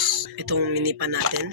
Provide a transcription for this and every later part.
guys, itong minipan natin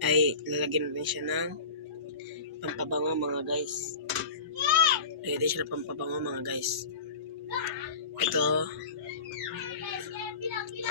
ay lalagyan natin siya ng pampabango mga guys. Lagyan natin siya ng pampabango mga guys. Ito,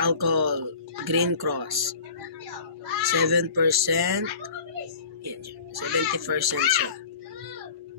alcohol, Green Cross. 7%. Yan, 70% siya.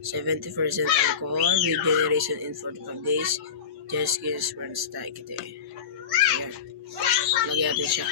70% alcohol, regeneration in 45 days. Just gives one stack ito eh. Ayan. Lagyan natin siya.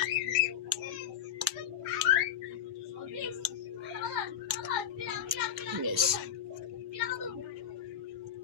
Yes.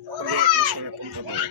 Lagyan natin siya na pampabango.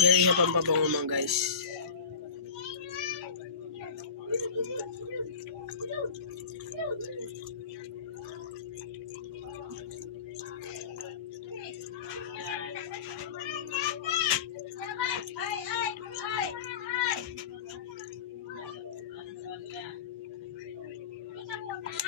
Lagyan natin siya pampabango mga guys.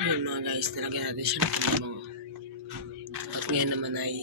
Ayan mga guys, nilagyan natin siya ng pampabango. At ngayon naman ay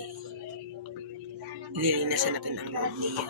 nililinasan natin ang loob niya.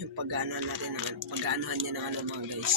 Yung pag-aanohan natin ng pag-aanohan niya ng ano mga guys.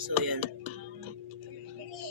So yan.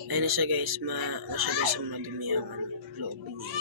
Ayun na siya guys, madumi ang loob niya.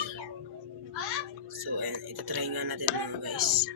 So ayan, itatry nga natin mga guys.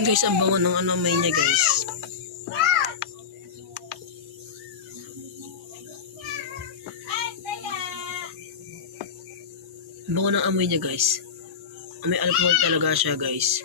Guys, ang bango ng ano may niya guys. Ang bango ng amoy niya guys. May alcohol talaga siya guys.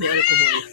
May alcohol.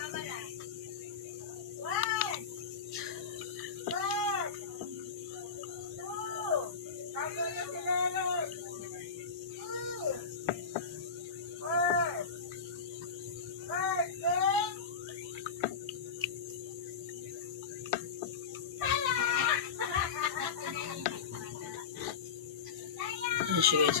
Ayan siya guys.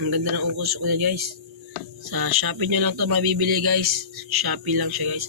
Ang ganda ng ukos ko niya guys. Sa Shopee nyo lang to mabibili guys. Shopee lang siya guys.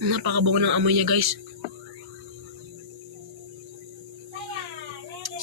Napakabango ng amoy niya guys.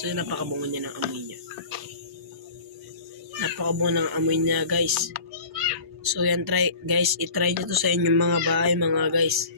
So napakabango niya ng amoy niya. Napakabango ng amoy niya guys. So yan guys, i-try nyo to sa inyong mga bahay mga guys.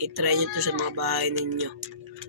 I-try nyo to sa mga bahay ninyo.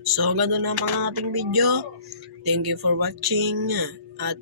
So hanggang doon na mga ating video. Thank you for watching at